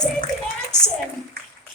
take an action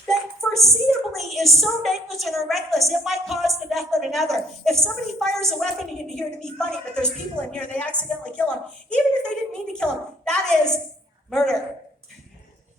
that foreseeably is so negligent or reckless, it might cause the death of another. If somebody fires a weapon in here to be funny, but there's people in here, they accidentally kill them, even if they didn't mean to kill them, that is murder.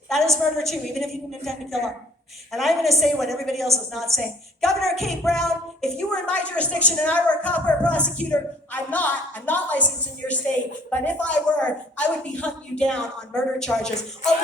That is murder too, even if you didn't intend to kill them. And I'm going to say what everybody else is not saying. Governor Kate Brown, if you were in my jurisdiction and I were a cop or a prosecutor, I'm not licensed in your state, but if I were, I would be hunting you down on murder charges. And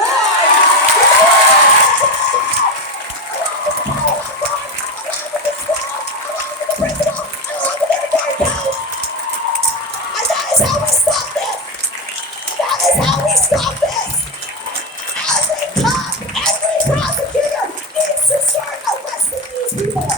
that is how we stop this. That is how we stop this. Every cop, every prosecutor needs to start arresting these people.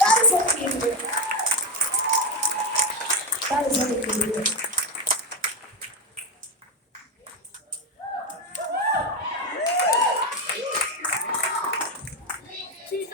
That is what we need to do. That is what we need to do.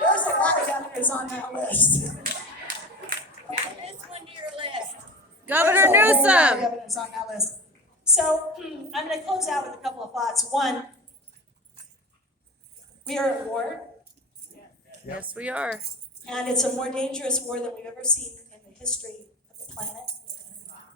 There's a lot of governors on that list. Governor Newsom. Governors on that list. So I'm going to close out with a couple of thoughts. One, we are at war. Yes, we are. And it's a more dangerous war than we've ever seen in the history of the planet.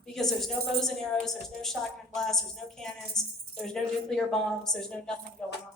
Because there's no bows and arrows, there's no shotgun blasts, there's no cannons, there's no nuclear bombs, there's no nothing going on.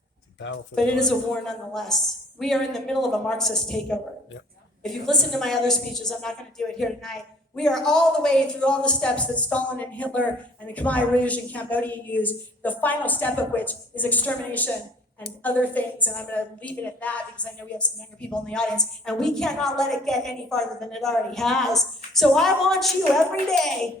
But it is a war nonetheless. We are in the middle of a Marxist takeover. Yep. If you've listened to my other speeches, I'm not going to do it here tonight. We are all the way through all the steps that Stalin and Hitler and the Khmer Rouge in Cambodia used, the final step of which is extermination and other things. And I'm going to leave it at that because I know we have some younger people in the audience, and we cannot let it get any farther than it already has. So I want you every day,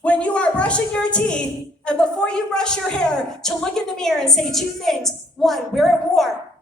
when you are brushing your teeth and before you brush your hair, to look in the mirror and say two things. One, we're at war.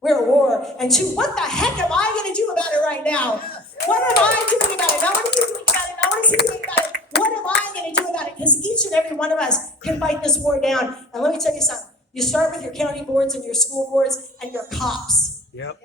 We're at war. And two, what the heck am I going to do about it right now? What am I doing about it? Not what are you doing about it? Not what is he doing about it? What am I going to do about it? Because each and every one of us can fight this war down. And let me tell you something. You start with your county boards and your school boards and your cops. Yep.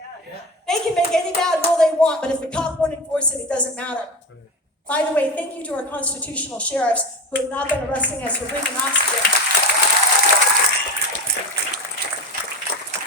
They can make any bad rule they want, but if the cop won't enforce it, it doesn't matter. By the way, thank you to our constitutional sheriffs who have not been arresting us for bringing oxygen.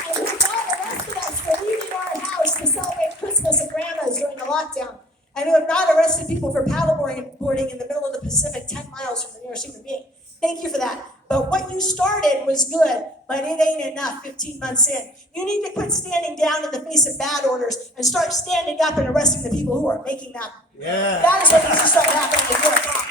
And who have not arrested us for leaving our house to celebrate Christmas at Grandma's during the lockdown. And who have not arrested people for paddleboarding in the middle of the Pacific 10 miles from the nearest human being. Thank you for that. But what you started was good, but it ain't enough 15 months in. You need to quit standing down in the face of bad orders and start standing up and arresting the people who are making them. Yeah. That is what needs to start happening if you're a cop.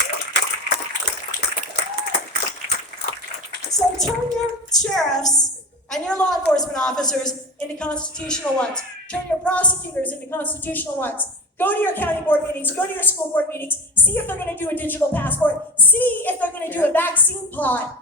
So turn your sheriffs and your law enforcement officers into constitutional ones. Turn your prosecutors into constitutional ones. Go to your county board meetings, go to your school board meetings, see if they're going to do a digital passport, see if they're going to do a vaccine pod.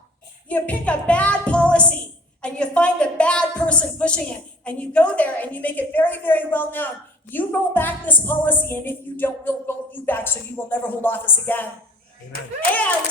You pick a bad policy and you find a bad person pushing it, and you go there and you make it very, very well known. You roll back this policy, and if you don't, we'll roll you back so you will never hold office again. Amen. And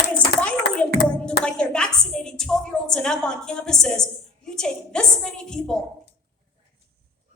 if it's vitally important, like they're vaccinating 12-year-olds and up on campuses, you take this many people.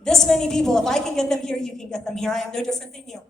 If I can get them here, you can get them here. I am no different than you.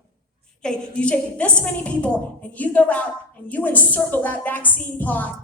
Okay, you take this many people and you go out and you encircle that vaccine pod.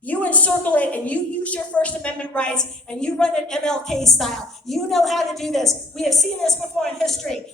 You encircle it and you use your First Amendment rights and you run it MLK style. You know how to do this. We have seen this before in history.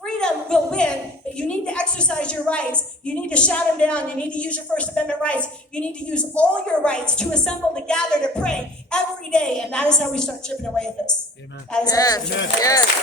Freedom will win, but you need to exercise your rights. You need to shout them down. You need to use your First Amendment rights. You need to use all your rights to assemble, to gather, to pray every day. And that is how we start chipping away at this. Amen. That is how we start chipping away at this.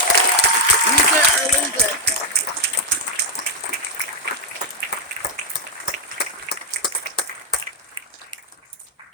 Use it or lose it.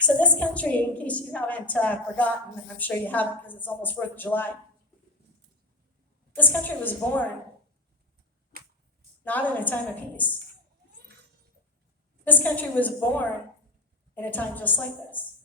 So this country, in case you haven't forgotten, and I'm sure you haven't because it's almost 4th of July, this country was born not in a time of peace. This country was born in a time just like this.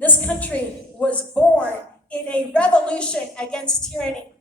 This country was born in a revolution against tyranny.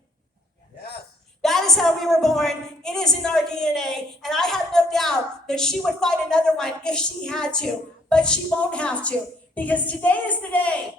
Yes. That is how we were born. It is in our DNA. And I have no doubt that she would fight another one if she had to. But she won't have to. Because today is the day.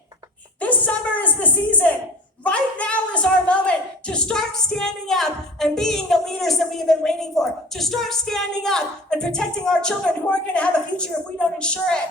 This summer is the season Right now is our moment to start standing up and being the leaders that we have been waiting for. To start standing up and protecting our children who aren't going to have a future if we don't ensure it.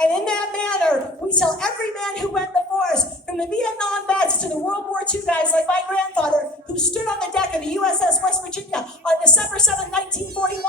And in that manner, we tell every man who went before us, from the Vietnam vets to the World War II guys like my grandfather, who stood on the deck of the USS West Virginia on December 7, 1941,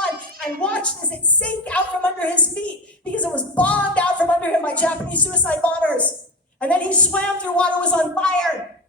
and watched as it sank out from under his feet because it was bombed out from under him by Japanese suicide bombers. And then he swam through water was on fire.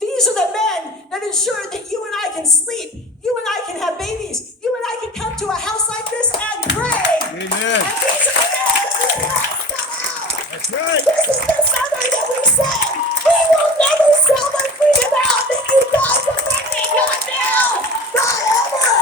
These are the men that ensure that you and I can sleep, you and I can have babies, you and I can come to a house like this and pray. Amen. And these are the men that we have come out. That's right. This is the summer that we said, we will never sell the freedom out that you guys are bringing right now. Not ever.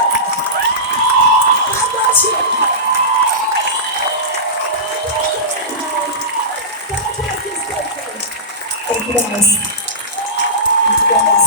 God bless you. God bless this country. Thank you guys. Thank you guys.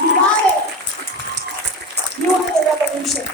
You got it. You are the revolution.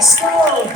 Stone.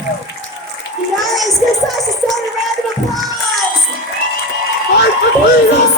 You guys, give Sasha Stone a round of applause. Fight for freedom.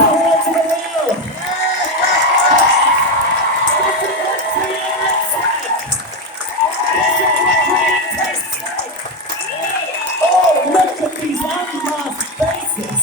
Oh, look at these unmasked faces.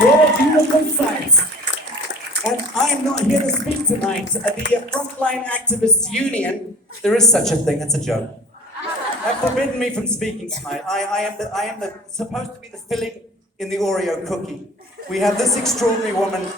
What a beautiful sight. And I'm not here to speak tonight at the Frontline Activists Union. There is such a thing, that's a joke. Have forbidden me from speaking tonight. I am supposed to be the filling in the Oreo cookie. We have this extraordinary woman,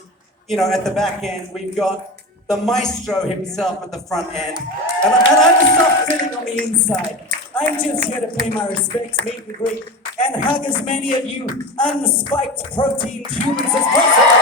at the back end. We've got the maestro himself at the front end. And I'm the soft filling on the inside. I'm just here to pay my respects, meet and greet, and hug as many of you unspiked protein humans as possible.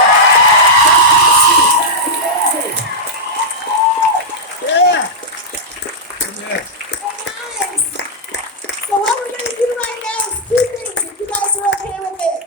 Yeah. Guys, so what we're going to do right now is two things, if you guys are okay with it.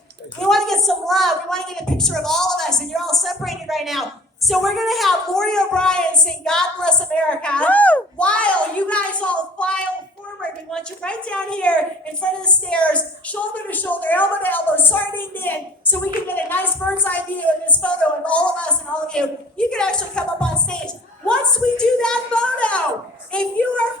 We want to get some love. We want to get a picture of all of us, and you're all separated right now. So we're going to have Lori O'Brien sing God Bless America. Woo! While you guys all file forward. We want you right down here in front of the stairs, shoulder to shoulder, elbow to elbow, sardined in, so we can get a nice bird's eye view of this photo of all of us and all of you. You can actually come up on stage. Once we do that photo, if you are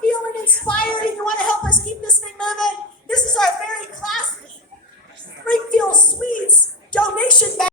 feeling inspired and you want to help us keep this thing moving, this is our very classic Springfield Sweets donation bag.